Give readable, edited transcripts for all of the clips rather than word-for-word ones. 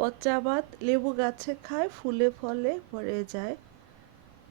পচা ভাত লেবু গাছে খায়, ফুলে ফলে ভরে যায়।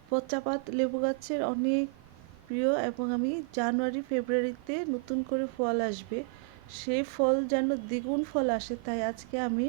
পচা ভাত লেবু গাছের অনেক প্রিয় এবং আমি জানুয়ারি ফেব্রুয়ারিতে নতুন করে ফল আসবে, সেই ফল যেন দ্বিগুণ ফল আসে, তাই আজকে আমি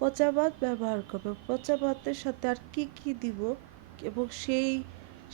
পচা ভাত ব্যবহার করব। পচা ভাতের সাথে আর কি কি দিব এবং সেই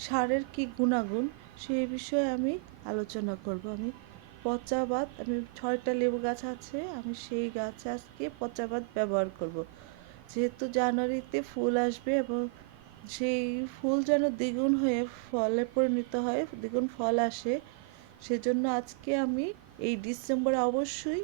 সারের কি গুণাগুণ সেই বিষয়ে আমি আলোচনা করব। আমি পচা ভাত, আমি 6টা লেবু গাছ আছে, আমি সেই গাছে আজকে পচা ভাত ব্যবহার করব। যেহেতু জানুয়ারিতে ফুল আসবে এবং সেই ফুল যেন দ্বিগুণ হয়ে ফলে পরিণত হয়, দ্বিগুণ ফল আসে, সেজন্য আজকে আমি এই ডিসেম্বরে অবশ্যই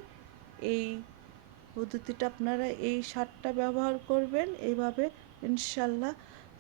এই পদ্ধতিটা আপনারা এই সারটা ব্যবহার করবেন। এইভাবে ইনশাল্লাহ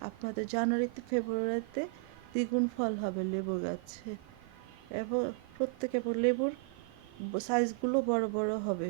আপনাদের জানুয়ারিতে ফেব্রুয়ারিতে দ্বিগুণ ফল হবে লেবু গাছে এবং প্রত্যেকে লেবুর সাইজগুলো বড় বড় হবে।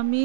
আমি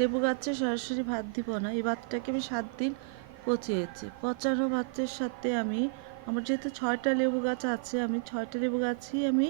লেবু গাছে সরাসরি ভাত দিব না, এই ভাতটাকে আমি 7 দিন পচিয়েছি। পচানো ভাতের সাথে আমার যেহেতু 6টা লেবু গাছ আছে, আমি 6টা লেবু গাছই আমি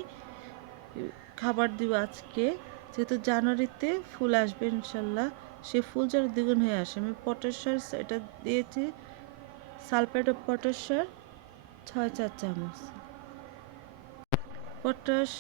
খাবার দিব আজকে। যেহেতু জানুয়ারিতে ফুল আসবে ইনশাল্লাহ, সে ফুল যেন দ্বিগুণ হয়ে আসে। আমি পটাশ সার এটা দিয়েছি, সালফেট অফ পটাশ সার 6-4 চামচ। পটাশ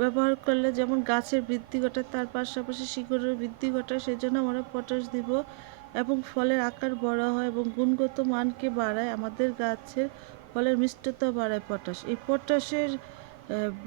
ব্যবহার করলে যেমন গাছের বৃদ্ধি ঘটায়, তার পাশাপাশি শিকড়ের বৃদ্ধি ঘটায়, সেজন্য আমরা পটাশ দিব এবং ফলের আকার বড় হয় এবং গুণগত মানকে বাড়ায়। আমাদের গাছের ফলের মিষ্টতা বাড়ায় পটাশ। এই পটাশের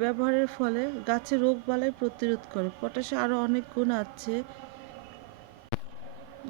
ব্যবহারের ফলে গাছের রোগবালাই প্রতিরোধ করে। পটাশে আরও অনেক গুণ আছে।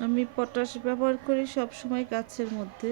আমি পটাশ ব্যবহার করি সব সময় গাছের মধ্যে,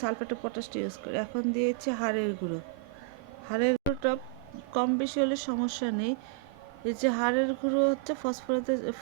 সালফেট অফ পটাশটা ইউজ করি। এখন দিয়েছি হাড়ের গুঁড়ো। হাড়ের গুঁড়োটা কম বেশি হলে সমস্যা নেই। এই যে হাড়ের গুঁড়ো হচ্ছে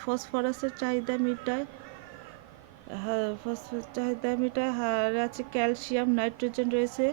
ফসফরাসের চাহিদা মেটায়, ফসফরাসের চাহিদা মেটায়। হাড়ে আছে ক্যালসিয়াম, নাইট্রোজেন রয়েছে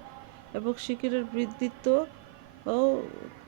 এবং শিকড়ের বৃদ্ধিতেও ও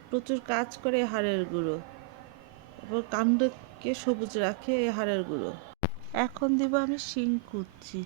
প্রচুর কাজ করে হাড়ের গুঁড়ো এবং কাণ্ডকে সবুজ রাখে এই হাড়ের গুঁড়ো। এখন দিব আমি শিংকুচি।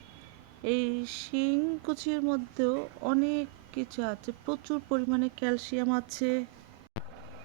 এই শিংকুচির মধ্যেও অনেক কিছু আছে, প্রচুর পরিমাণে ক্যালসিয়াম আছে,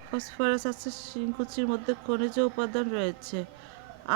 ফসফরাস আছে, শিংকুচির মধ্যে খনিজ উপাদান রয়েছে।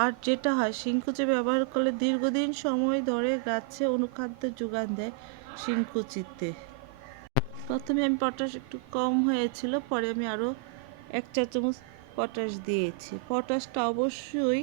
আর যেটা হয়, শিংকুচি ব্যবহার করলে দীর্ঘদিন সময় ধরে গাছে অনুখাদ্য যোগান দেয় শিংকুচিতে। প্রথমে আমি পটাশ একটু কম হয়েছিল, পরে আমি আরও 1 চা-চামচ পটাশ দিয়েছি। পটাশটা অবশ্যই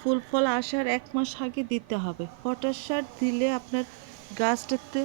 ফুল ফল আসার 1 মাস আগে দিতে হবে। পটাশ সার দিলে আপনার গাছটাতে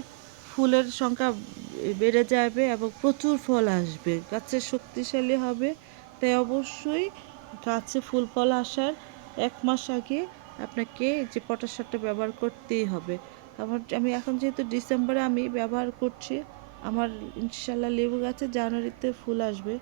ফুলের সংখ্যা বেড়ে যাবে এবং প্রচুর ফল আসবে, গাছের শক্তিশালী হবে। তাই অবশ্যই গাছে ফুল ফল আসার 1 মাস আগে আপনাকে যে পটাশ সারটা ব্যবহার করতেই হবে। আমি এখন যেহেতু ডিসেম্বরে আমি ব্যবহার করছি, আমার ইনশাল্লাহ লেবু গাছে জানুয়ারিতে ফুল আসবে,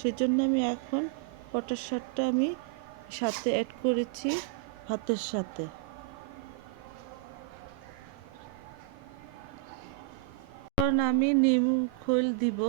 সেজন্য আমি এখন পটাশ সারটা আমি সাথে অ্যাড করেছি ভাতের সাথে। কারণ আমি নিম খৈল দিব,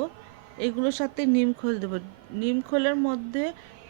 এগুলোর সাথে নিম খৈল দেব। নিম খৈলের মধ্যে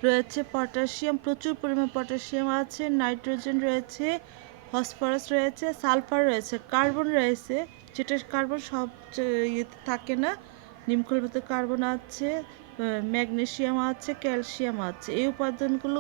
রয়েছে পটাশিয়াম, প্রচুর পরিমাণ পটাশিয়াম আছে, নাইট্রোজেন রয়েছে, ফসফরাস রয়েছে, সালফার রয়েছে, কার্বন রয়েছে। যেটা কার্বন সব ইয়েতে থাকে না, নিম খৈলের মধ্যে কার্বন আছে, ম্যাগনেসিয়াম আছে, ক্যালসিয়াম আছে। এই উপাদানগুলো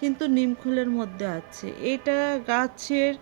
কিন্তু নিম খৈলের মধ্যে আছে। এটা গাছের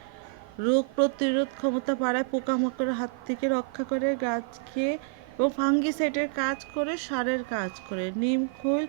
রোগ প্রতিরোধ ক্ষমতা বাড়ায়, পোকামাকড়ের হাত থেকে রক্ষা করে গাছকে এবং ফাঙ্গিসাইডের কাজ করে, সারের কাজ করে। নিম খৈল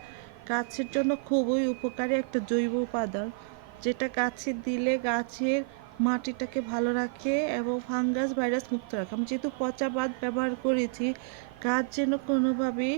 গাছের জন্য খুবই উপকারী একটা জৈব উপাদান, যেটা গাছে দিলে গাছের মাটিটাকে ভালো রাখে এবং ফাঙ্গাস ভাইরাস মুক্ত রাখে। আমি যেহেতু পচা বাত ব্যবহার করেছি, গাছ যেন কোনোভাবেই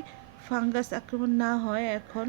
ফাঙ্গাস আক্রমণ না হয় এখন,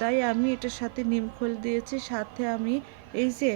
তাই আমি এটার সাথে নিম খৈল দিয়েছি। সাথে আমি এই যে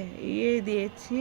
দিয়েছি,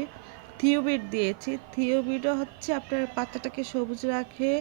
থিওবিট দিয়েছি। থিওবিটও হচ্ছে আপনার পাতাটাকে সবুজ রাখে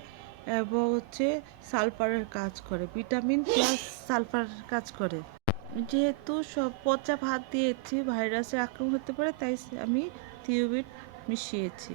এবং হচ্ছে সালফারের কাজ করে, ভিটামিন প্লাস সালফার কাজ করে। যেহেতু সব পচা ভাত দিয়েছি, ভাইরাসের আক্রমণ হতে পারে, তাই আমি থিওবিট মিশিয়েছি।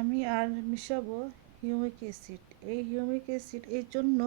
আমি আর মিশাবো হিউমিক অ্যাসিড। এই হিউমিক অ্যাসিড এই জন্য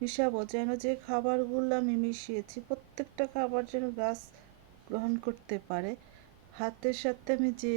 মিশাবো যেন যে খাবারগুলো আমি মিশিয়েছি প্রত্যেকটা খাবার যেন গাছ গ্রহণ করতে পারে। ভাতের সাথে আমি যে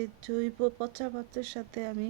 পচা ভাতের সাথে আমি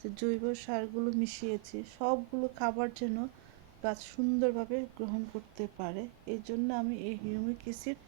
যে জৈব সারগুলো মিশিয়েছি, সবগুলো খাবার যেন গাছ সুন্দরভাবে গ্রহণ করতে পারে। এই জন্য আমি এই হিউমিক অ্যাসিড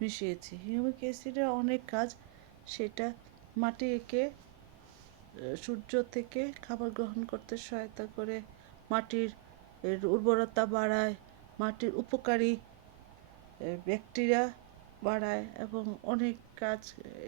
মিশিয়েছি। হিউমিক অ্যাসিডের অনেক কাজ, সেটা মাটিকে সূর্য থেকে খাবার গ্রহণ করতে সহায়তা করে, মাটির উর্বরতা বাড়ায়, মাটির উপকারী ব্যাকটেরিয়া বাড়ায় এবং অনেক কাজ।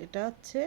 এটা হচ্ছে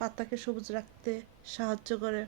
পাতাকে সবুজ রাখতে সাহায্য করে,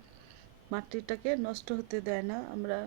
মাটিটাকে নষ্ট হতে দেয় না। আমরা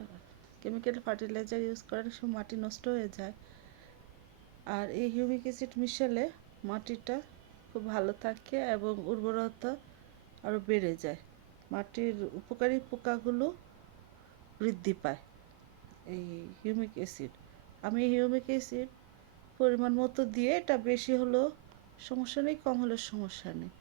কেমিক্যাল ফার্টিলাইজার ইউজ করার সময় মাটি নষ্ট হয়ে যায়, আর এই হিউমিক অ্যাসিড মিশালে মাটিটা খুব ভালো থাকে এবং উর্বরতা আরও বেড়ে যায়, মাটির উপকারী পোকাগুলো বৃদ্ধি পায় এই হিউমিক অ্যাসিড। আমি হিউমিক অ্যাসিড পরিমাণ মতো দিয়ে, এটা বেশি হলেও সমস্যা নেই, কম হলেও সমস্যা নেই,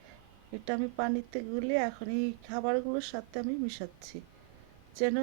এটা আমি পানিতে গুলিয়ে এখন এই খাবারগুলোর সাথে আমি মিশাচ্ছি, যেন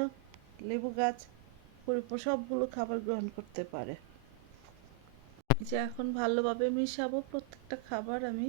লেবু গাছ সবগুলো খাবার গ্রহণ করতে পারে। যে এখন ভালোভাবে মিশাবো, প্রত্যেকটা খাবার আমি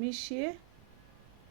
মিশিয়ে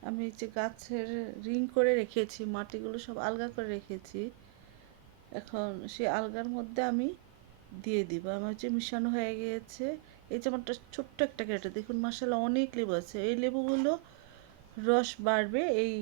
আমি যে গাছের রিং করে রেখেছি, মাটিগুলো সব আলগা করে রেখেছি, এখন সেই আলগার মধ্যে আমি দিয়ে দিব। আমার যে মিশানো হয়ে গিয়েছে, এই যেমনটা ছোট্ট একটা কেটে দেখুন, মাসাল্লাহ অনেক লেবু আছে। এই লেবুগুলো রস বাড়বে, এই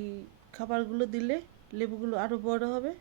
খাবারগুলো দিলে লেবুগুলো আরও বড় হবে,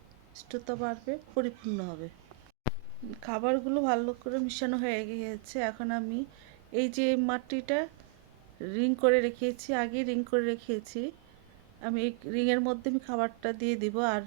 স্থিরতা বাড়বে, পরিপূর্ণ হবে। খাবারগুলো ভালো করে মিশানো হয়ে গিয়েছে। এখন আমি এই যে মাটিটা রিং করে রেখেছি, আগে রিং করে রেখেছি, আমি এই রিংয়ের মধ্যে আমি খাবারটা দিয়ে দিব। আর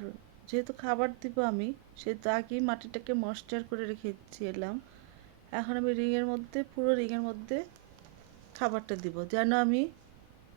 যেহেতু খাবার দিব আমি, সেহেতু আগেই মাটিটাকে ময়েশ্চার করে রেখেছিলাম। এখন আমি রিংয়ের মধ্যে, পুরো রিংয়ের মধ্যে খাবারটা দিব, যেন আমি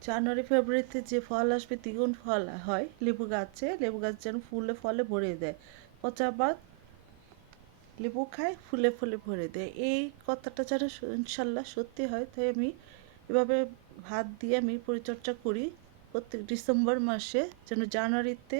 জানুয়ারি ফেব্রুয়ারিতে যে ফল আসবে, দ্বিগুণ ফল হয় লেবু গাছে, লেবু গাছ যেন ফুলে ফলে ভরে দেয়, পচা বাদ লেবু খায়, ফুলে ফুলে ভরে দেয়, এই কথাটা যেন ইনশাল্লাহ সত্যি হয়। তাই আমি এভাবে হাত দিয়ে আমি পরিচর্যা করি প্রত্যেক ডিসেম্বর মাসে, যেন জানুয়ারিতে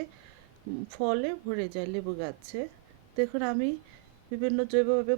ফলে ভরে যায় লেবু গাছে। দেখুন আমি বিভিন্ন জৈবভাবে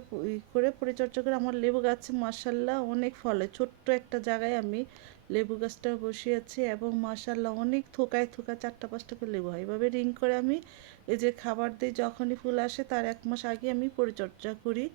করে পরিচর্যা করে আমার লেবু গাছে মাশাল্লাহ অনেক ফলে। ছোট্ট একটা জায়গায় আমি লেবু গাছটা বসিয়েছি এবং মাশাল্লাহ অনেক থোকায় থোকা 4টা 5টা করে লেবু হয়। এভাবে রিং করে আমি এই যে খাবার দিই, যখনই ফুল আসে তার 1 মাস আগে আমি পরিচর্যা করি।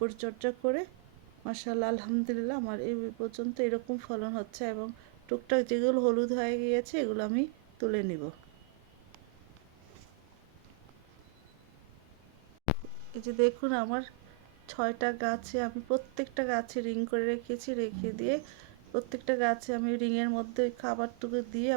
পরিচর্যা করে মাশাল্লাহ আলহামদুলিল্লাহ আমার এই পর্যন্ত এরকম ফলন হচ্ছে, এবং টুকটাক যেগুলো হলুদ হয়ে গিয়েছে এগুলো আমি তুলে নিব। এই যে দেখুন আমার 6টা গাছে আমি প্রত্যেকটা গাছে রিং করে রেখেছি, রেখে দিয়ে প্রত্যেকটা গাছে আমি রিংয়ের মধ্যে খাবারটুকু দিয়ে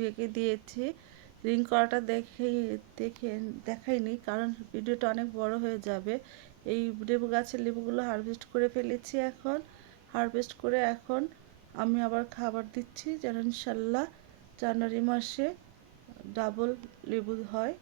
রেখে দিয়েছি। রিং করাটা দেখাইনি, কারণ ভিডিওটা অনেক বড় হয়ে যাবে। এই লেবু গাছের লেবুগুলো হারভেস্ট করে ফেলেছি, এখন হারভেস্ট করে এখন আমি আবার খাবার দিচ্ছি, যেন ইনশাল্লাহ জানুয়ারি মাসে ডাবল লেবু হয়।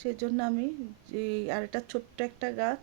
সেজন্য আমি যে আর এটা ছোট্ট একটা গাছ,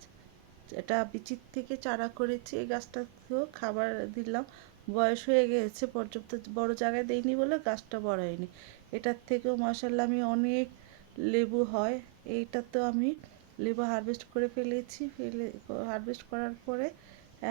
এটা বিচির থেকে চারা করেছি, এই গাছটাকেও খাবার দিলাম, বয়স হয়ে গিয়েছে, পর্যাপ্ত বড় জায়গায় দেইনি বলে গাছটা বড় হয়নি। এটার থেকেও মাশাল্লাহ আমি অনেক লেবু হয়। এইটাতেও আমি লেবু হারভেস্ট করে ফেলেছি, হারভেস্ট করার পরে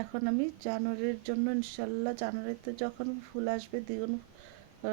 এখন আমি জানুয়ারির জন্য ইনশাল্লাহ জানুয়ারিতে যখন ফুল আসবে, দ্বিগুণ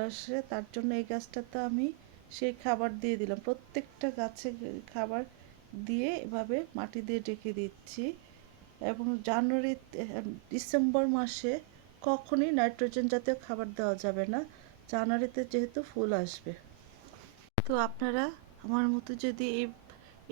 আসে, তার জন্য এই গাছটাতে আমি সেই খাবার দিয়ে দিলাম। প্রত্যেকটা গাছে খাবার দিয়ে এভাবে মাটি দিয়ে ঢেকে দিচ্ছি। এবং ডিসেম্বর মাসে কখনই নাইট্রোজেন জাতীয় খাবার দেওয়া যাবে না, জানুয়ারিতে যেহেতু ফুল আসবে। তো আপনারা আমার মতো যদি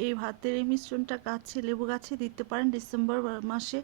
এই ভাতের এই মিশ্রণটা গাছে, লেবু গাছে দিতে পারেন ডিসেম্বর মাসে,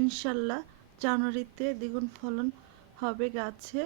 ইনশাল্লাহ জানুয়ারিতে দ্বিগুণ ফলন হবে গাছে।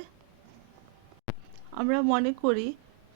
আমরা মনে করি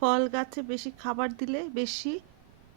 ফল গাছে বেশি খাবার দিলে বেশি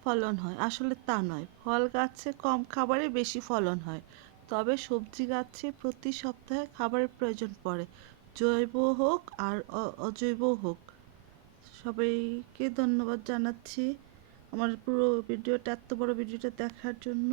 ফলন হয়, আসলে তা নয়। ফল গাছে কম খাবারে বেশি ফলন হয়, তবে সবজি গাছে প্রতি সপ্তাহে খাবারের প্রয়োজন পড়ে, জৈব হোক আর অজৈব হোক। সবাইকে ধন্যবাদ জানাচ্ছি আমার পুরো ভিডিওটা, এত বড় ভিডিওটা দেখার জন্য।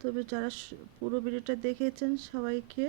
তবে যারা পুরো ভিডিওটা দেখেছেন সবাইকে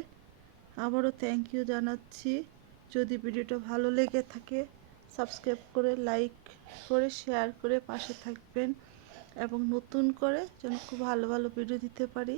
আবারও থ্যাংক ইউ জানাচ্ছি। যদি ভিডিওটা ভালো লেগে থাকে সাবস্ক্রাইব করে, লাইক করে, শেয়ার করে পাশে থাকবেন, এবং নতুন করে যেন খুব ভালো ভালো ভিডিও দিতে পারি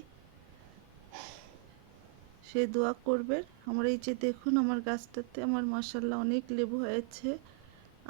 সে দোয়া করবেন। আমার এই যে দেখুন আমার গাছটাতে আমার মাশাল্লাহ অনেক লেবু হয়েছে।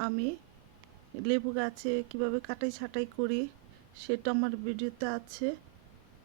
আমি লেবু গাছে কিভাবে কাটাই ছাঁটাই করি সেটা আমার ভিডিওতে আছে।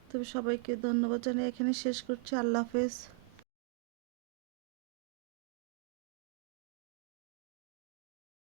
তবে সবাইকে ধন্যবাদ জানিয়ে এখানে শেষ করছি। আল্লাহ হাফেজ।